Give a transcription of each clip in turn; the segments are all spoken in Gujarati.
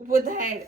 ઊભો થાય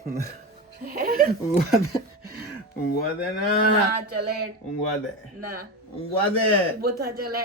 ઊંઘવા દે ના ના ચલે ઊંઘવા દે ના ઊંઘવા દે ઊભો થા ચલે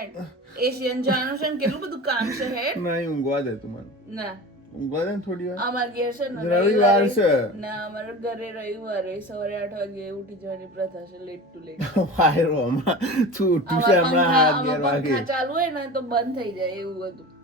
એશિયન જાણો છે ને કેટલું બધું કામ છે હેડ નહીં ઊંઘવા દે તું મને ના ઊંઘવા દે ને થોડી વાર અમાર ઘેર છે ને રવિવાર છે ના અમારા ઘરે રવિવારે સવારે 8 વાગે ઉઠી જવાની પ્રથા છે લેટ ટુ લેટ વાયરો હમણાં તું ઉઠ્યું છે હમણાં 11 વાગે પંખા ચાલુ હોય ને તો બંધ થઈ જાય એવું હતું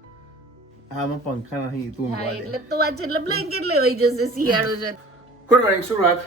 આમાં પંખા નહીં તું હા ઊંઘવા દે એટલે તો વાત છે એટલે બ્લેન્કેટ લેવાઈ જશે શિયાળો છે ગુડ મોર્નિંગ સુરત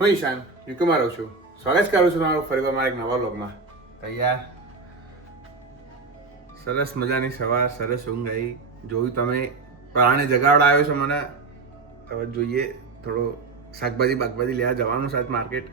હું ઈશાન યુકેમાં રહું છું સ્વાગત કરું છું તમારું ફરીવાર મારા એક નવા વ્લોગમાં તૈયાર સરસ મજાની સવાર સરસ ઊંઘ આવી જોયું તમે પ્રાણે જગાવડાવ્યો છે મને હવે જોઈએ થોડો શાકભાજી બાકભાજી લેવા જવાનું છે માર્કેટ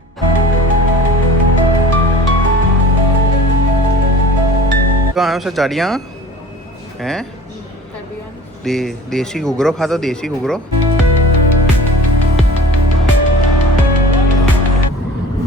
તો આવ્યો છે ચડિયા હે દેશી ઘૂઘરો ખાતો દેશી ઘૂઘરો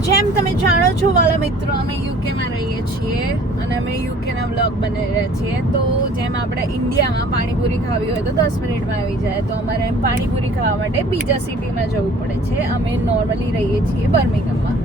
જેમ તમે જાણો છો વાલા મિત્રો અમે યુકેમાં રહીએ છીએ અને અમે યુકેના વ્લોગ બનાવી રહ્યા છીએ તો જેમ આપણે ઇન્ડિયામાં પાણીપુરી ખાવી હોય તો 10 મિનિટમાં આવી જાય તો અમારે એમ પાણીપુરી ખાવા માટે બીજા સિટીમાં જવું પડે છે અમે નોર્મલી રહીએ છીએ બર્મિંગહામમાં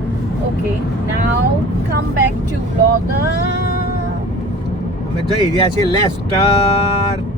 okay now come back to vlog અમે જઈ રહ્યા છીએ લેસ્ટર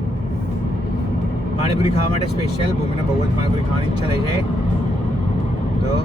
પાણીપુરી ખાવા માટે સ્પેશિયલ ભૂમિને બહુ જ પાણીપુરી ખાવાની ઈચ્છા થઈ છે તો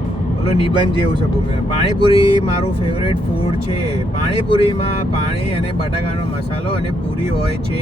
ઓલો નિબંધ જેવું છે ભૂમિને પાણીપુરી મારું ફેવરેટ ફૂડ છે પાણીપુરીમાં પાણી અને બટાકાનો મસાલો અને પૂરી હોય છે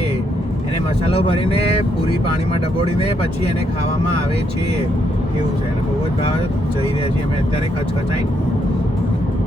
એને મસાલો ભરીને પૂરી પાણીમાં ડબોડીને પછી એને ખાવામાં આવે છે એવું છે એને બહુ જ ભાવે જઈ રહ્યા છીએ અમે અત્યારે કચકચાઈ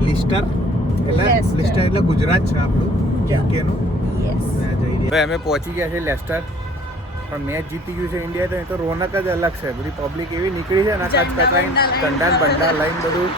લિસ્ટર એટલે ગુજરાત છે આપણું યુકેનું યસ હવે અમે પહોંચી ગયા છે લેસ્ટર પણ મેચ જીતી ગયું છે ઇન્ડિયા તો એ તો રોનક જ અલગ છે બધી પબ્લિક એવી નીકળી છે ને કચકચાઈને ઠંડા બંડા લઈને બધું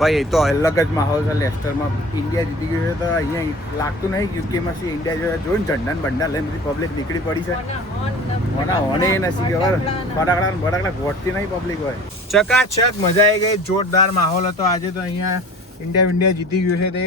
ભાઈ એ તો અલગ જ માહોલ છે લેસ્ટરમાં ઇન્ડિયા જીતી ગયું છે તો અહીંયા લાગતું નહીં યુકેમાં છે ઇન્ડિયા જોયા જોઈને ઝંડા બંડા લઈને બધી પબ્લિક નીકળી પડી છે હોના હોને નથી ખબર ફટાકડા ભટાકડા ઘોટતી નહીં પબ્લિક હોય ચકાચક મજા આવી ગઈ જોરદાર માહોલ હતો આજે તો અહીંયા ઇન્ડિયા જીતી ગયું છે તે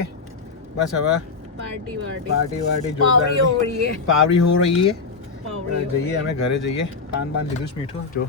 બસ હવે પાર્ટી જોરદાર પાવડી હો રહી है જઈએ અમે ઘરે જઈએ પાન લીધું છે મીઠું જો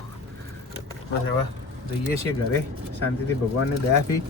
બસ હવે જઈએ છીએ ઘરે શાંતિથી ભગવાનની દયાથી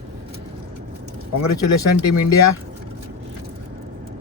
કોંગ્રેચ્યુલેશન ટીમ ઇન્ડિયા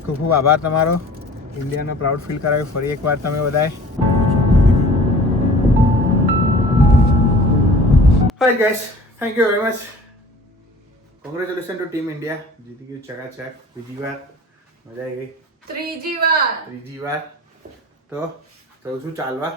ખૂબ ખૂબ આભાર તમારો ઇન્ડિયાનો પ્રાઉડ ફીલ કરાવ્યો ફરી એકવાર તમે બધાએ hi guys thank you very much congratulation to team India જીતી ગયું ચકાચક બીજી વાર મજા આવી ગઈ ત્રીજી વાર તો જઉં છું ચાલવા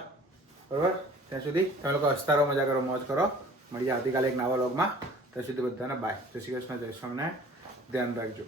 બરાબર ત્યાં સુધી તમે લોકો હસતા રહો મજા કરો મોજ કરો મળીએ આવતીકાલે એક નવા વ્લોગમાં ત્યાં સુધી બધાને બાય જય શ્રી કૃષ્ણ જય સ્વામિનારાયણ ધ્યાન રાખજો